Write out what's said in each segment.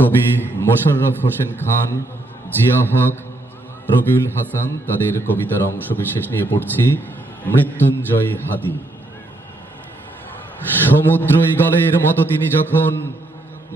কবি মোশাররফ হোসেন খান, জিয়া হক, রবিউল হাসান তাদের কবিতার অংশবিশেষ নিয়ে পড়ছি। মৃত্যুঞ্জয় হাদি। সমুদ্র ঈগলের মতো তিনি যখন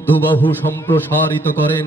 দুবাহু সম্প্রসারিত করেন,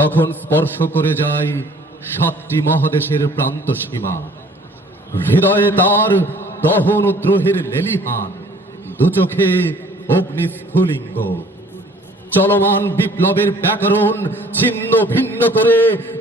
তখন স্পর্শ করে যায় 7টি মহাদেশের প্রান্ত সীমা। হৃদয়ে তার দহন দ্রোহের লেলিহান, দু চোখে অগ্নিস্ফুলিঙ্গ। চলমান বিপ্লবের ব্যাকরণ ছিন্ন ভিন্ন করে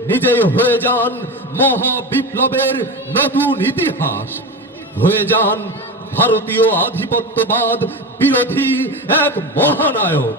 নিজেই হয়ে যান মহা বিপ্লবের নতুন ইতিহাস। হয়ে যান ভারতীয় আধিপত্যবাদ বিরোধী এক মহানায়ক।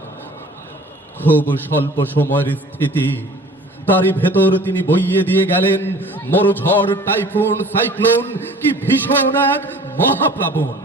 খুব স্বল্প সময়ের স্থিতি, তারই ভেতর তিনি বইয়ে দিয়ে গেলেন মরুঝড়, টাইফুন, সাইক্লোন, কি ভীষণ এক মহাপ্লাবন।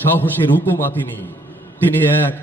সাহসের উপমা তিনি এক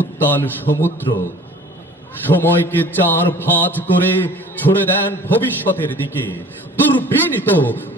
উত্তাল সমুদ্র। সময়কে 4 ভাঁজ করে ছুড়ে দেন ভবিষ্যতের দিকে। দুর্বিনীত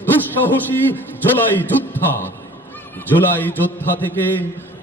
দুঃসাহসী জুলাই যোদ্ধা থেকে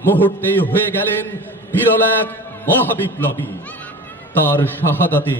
মুহূর্তেই হয়ে গেলেন বিরল এক মহাবিপ্লবী। তার শাহাদাতে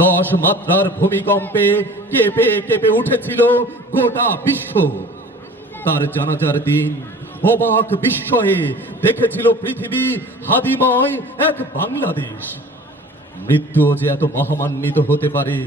10 মাত্রার ভূমিকম্পে কেঁপে কেঁপে উঠেছিল গোটা বিশ্ব। তার জানাজার দিন অবাক বিস্ময়ে দেখেছিল পৃথিবী হাদিময় এক বাংলাদেশ। মৃত্যুও যে এত মহামান্বিত হতে পারে,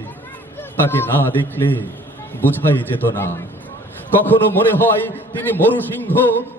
তাকে না দেখলে বুঝাই যেত না। কখনো মনে হয় তিনি মরুসিংহ,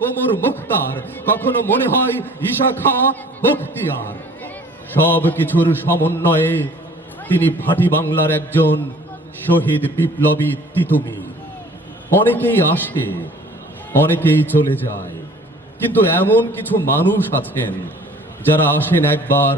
ওমর মুখতার, কখনো মনে হয় ঈশা খাঁ, বখতিয়ার। সব কিছুর সমন্বয়ে তিনি ভাটি বাংলার একজন শহীদ বিপ্লবী তিতুমীর। অনেকেই আসে, অনেকেই চলে যায়, কিন্তু এমন কিছু মানুষ আছেন যারা আসেন একবার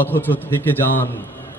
অথচ থেকে যান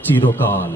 চিরকাল।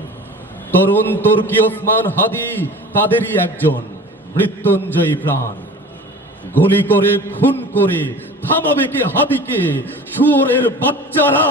তরুণ তুর্কি ওসমান হাদি তাদেরই একজন মৃত্যুঞ্জয়ী প্রাণ। গুলি করে খুন করে থামাবে কে হাদিকে? শুয়োরের বাচ্চারা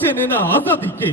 চেনে না আজাদিকে।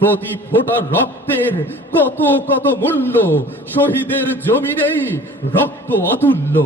প্রতি ফোঁটা রক্তের কত কত মূল্য, শহীদের জমিনেই রক্ত অতুল্য।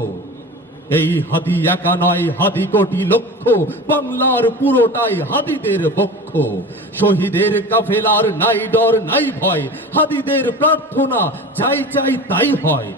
এই হাদি একা নয়, হাদি কোটি লক্ষ, বাংলার পুরোটাই হাদিদের বক্ষ। শহীদের কাফেলার নাই ডর নাই ভয়, হাদিদের প্রার্থনা চাই চাই তাই হয়।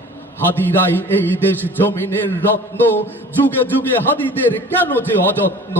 হাদিরাই এই দেশ জমিনের রত্ন, যুগে যুগে হাদিদের কেন যে অযত্ন।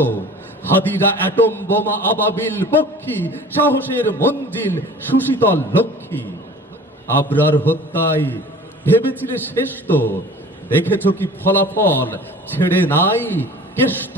হাদিরা অ্যাটম বোমা আবাবিল পক্ষী, সাহসের মঞ্জিল সুশীতল লক্ষ্মী। আবরার হত্যায় ভেবেছিলে শেষ তো, দেখেছ কি ফলাফল, ছেড়ে নাই কেষ্ট।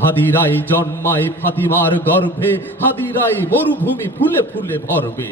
হাদিরাই জন্মায় ফাতিমার গর্ভে, হাদিরাই মরুভূমি ফুলে ফুলে ভরবে।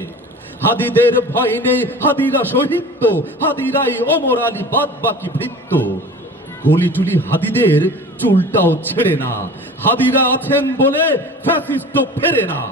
হাদিদের ভয় নেই, হাদিরা শহীদ তো, হাদিরাই ওমর আলী বাদ বাকি ভৃত্য। গুলি টুলি হাদিদের চুলটাও ছেড়ে না, হাদিরা আছেন বলে ফ্যাসিস্ট ফেরে না।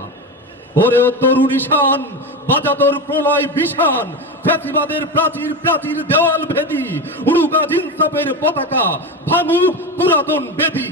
ওরেও তরুণ ঈশান, বাজা তোর প্রলয় বিষান, ফ্যাসিবাদের প্রাচীর প্রাচীর দেওয়াল ভেদি, উড়ুকা জিনসাপের পতাকা, ভাঙুক পুরাতন বেদি।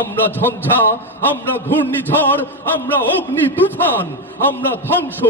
আমরা ঝঞ্ঝা, আমরা ঘূর্ণিঝড়, আমরা অগ্নি তুফান, আমরা ধ্বংস,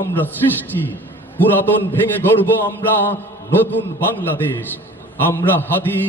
আমরা সৃষ্টি। পুরাতন ভেঙে গড়ব আমরা নতুন বাংলাদেশ। আমরা হাদি,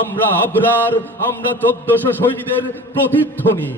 আমরা আবরার, আমরা 1400 শহীদের প্রতিধ্বনি।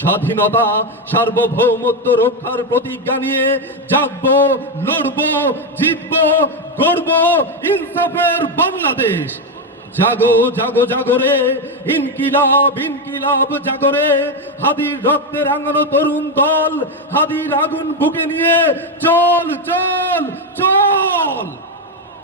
স্বাধীনতা সার্বভৌমত্ব রক্ষার প্রতিজ্ঞা নিয়ে জাগবো, লড়বো, জিতবো, গড়বো ইনসাফের বাংলাদেশ। জাগো জাগো জাগরে, ইনকিলাব ইনকিলাব জাগরে। হাদির রক্তে রাঙানো তরুণ দল, হাদির আগুন বুকে নিয়ে চল চল চল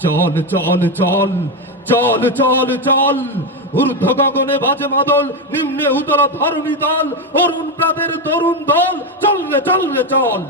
চল চল চল চল চল চল। ঊর্ধ্ব গগনে বাজে মাদল, নিম্নে উতলা ধরণী দল, অরুণ প্রাতের তরুণ দল। চল রে চল রে চল,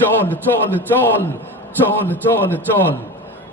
চল চল চল চল চল চল।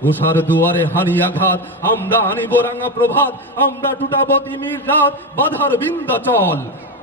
উষার দুয়ারে হানি আঘাত, আমরা আনিব রাঙা প্রভাত, আমরা টুটাবো তিমির রাত, বাধার বিন্দা চল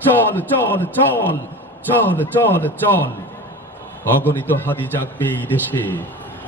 চল চল চল চল চল চল। অগণিত হাদি জাগবে এই দেশে,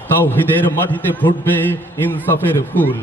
তাওহীদের মাটিতে ফুটবে ইনসাফের ফুল।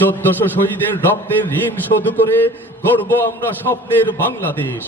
1400 শহীদের রক্তের ঋণ শোধ করে গড়ব আমরা স্বপ্নের বাংলাদেশ।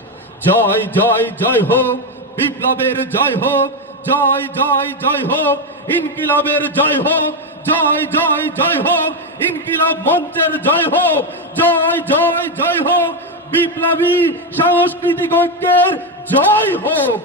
জয় জয় জয় হোক, বিপ্লবের জয় হোক, জয় জয় জয় হোক, ইনকিলাবের জয় হোক, জয় জয় জয় হোক, ইনকিলাব মঞ্চের জয় হোক, জয় জয় জয় হোক, বিপ্লবী সাংস্কৃতিক ঐক্যের জয় হোক,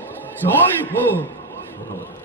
জয় হোক। ধন্যবাদ।